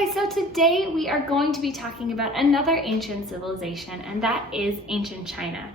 Hi, so today we are going to be talking about another ancient civilization, and that is ancient China.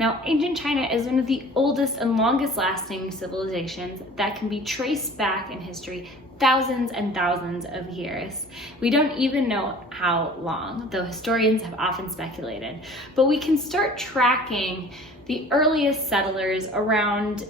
Now, ancient China is one of the oldest and longest lasting civilizations that can be traced back in history thousands and thousands of years. We don't even know how long, though historians have often speculated, but we can start tracking the earliest settlers around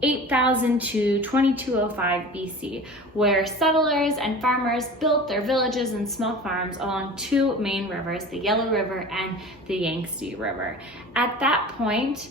8,000 to 2205 BC, where settlers and farmers built their villages and small farms along two main rivers, the Yellow River and the Yangtze River. At that point,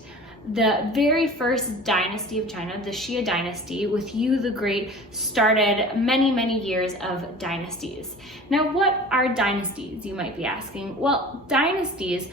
the very first dynasty of China, the Xia dynasty, with Yu the Great, started many years of dynasties. Now, what are dynasties, you might be asking? Well, dynasties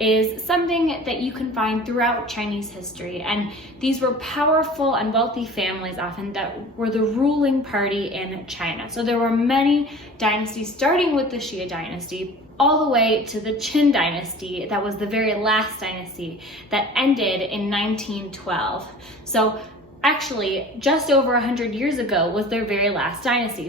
is something that you can find throughout Chinese history, and these were powerful and wealthy families often that were the ruling party in China. So there were many dynasties, starting with the Xia dynasty all the way to the Qin dynasty. That was the very last dynasty that ended in 1912. So actually just over 100 years ago was their very last dynasty,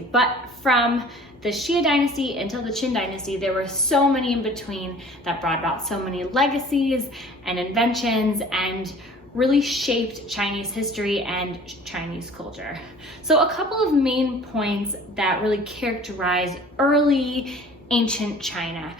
but from the Xia dynasty until the Qin dynasty, there were so many in between that brought about so many legacies and inventions and really shaped Chinese history and Chinese culture. So a couple of main points that really characterize early ancient China.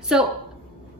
So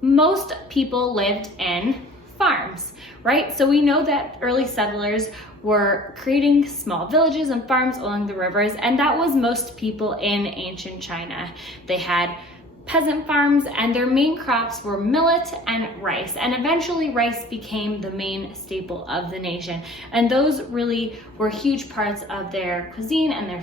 most people lived in farms, right? So we know that early settlers were creating small villages and farms along the rivers, and that was most people in ancient China. They had peasant farms, and their main crops were millet and rice, and eventually rice became the main staple of the nation, and those really were huge parts of their cuisine and their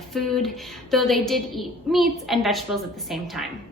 food, though they did eat meats and vegetables at the same time.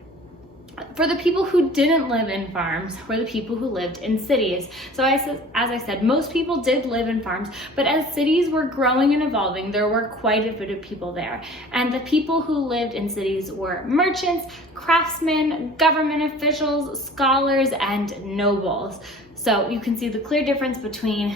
For the people who didn't live in farms were the people who lived in cities. So as I said, most people did live in farms, but as cities were growing and evolving, there were quite a bit of people there. And the people who lived in cities were merchants, craftsmen, government officials, scholars, and nobles. So you can see the clear difference between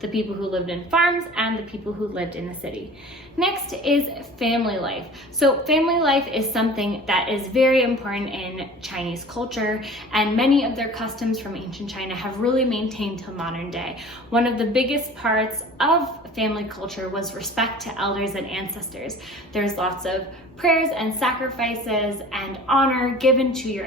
the people who lived in farms and the people who lived in the city. Next is family life. So family life is something that is very important in Chinese culture, and many of their customs from ancient China have really maintained till modern day. One of the biggest parts of family culture was respect to elders and ancestors. There's lots of prayers and sacrifices and honor given to your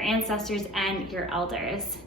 ancestors and your elders.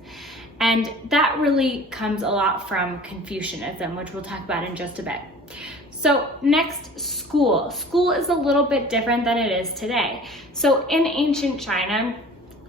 And that really comes a lot from Confucianism, which we'll talk about in just a bit. So next, school. School is a little bit different than it is today. So in ancient China,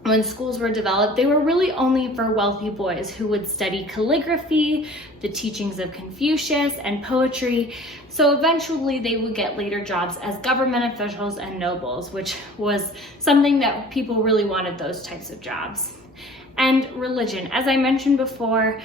when schools were developed, they were really only for wealthy boys who would study calligraphy, the teachings of Confucius, and poetry. So eventually they would get later jobs as government officials and nobles, which was something that people really wanted, those types of jobs. And religion, as I mentioned before,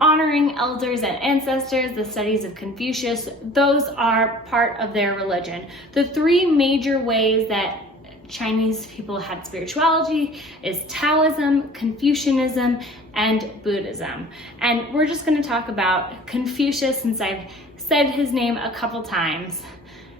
honoring elders and ancestors, the studies of Confucius, those are part of their religion. The three major ways that Chinese people had spirituality is Taoism, Confucianism, and Buddhism. And we're just going to talk about Confucius, since I've said his name a couple times,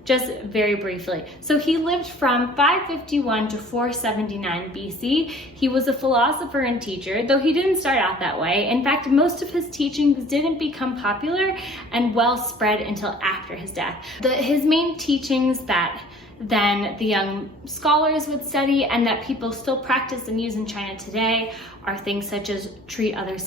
just very briefly. So he lived from 551 to 479 BC. He was a philosopher and teacher, though he didn't start out that way. In fact, most of his teachings didn't become popular and well spread until after his death. His main teachings that then the young scholars would study and that people still practice and use in China today are things such as treat others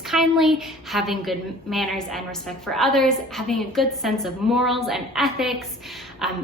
kindly, having good manners and respect for others, having a good sense of morals and ethics,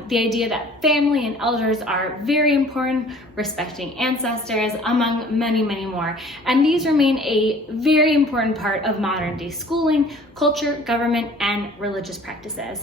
the idea that family and elders are very important, respecting ancestors, among many more. And these remain a very important part of modern day schooling, culture, government, and religious practices.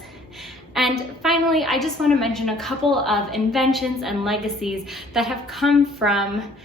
And finally, I just want to mention a couple of inventions and legacies that have come from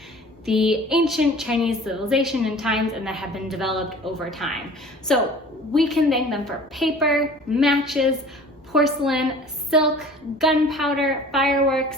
the ancient Chinese civilization and times and that have been developed over time. So we can thank them for paper, matches, porcelain, silk, gunpowder, fireworks,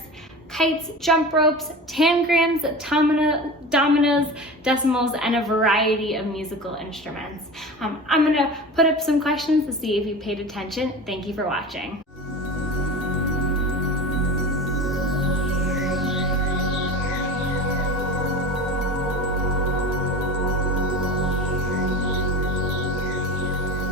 kites, jump ropes, tangrams, dominoes, decimals, and a variety of musical instruments. I'm gonna put up some questions to see if you paid attention. Thank you for watching.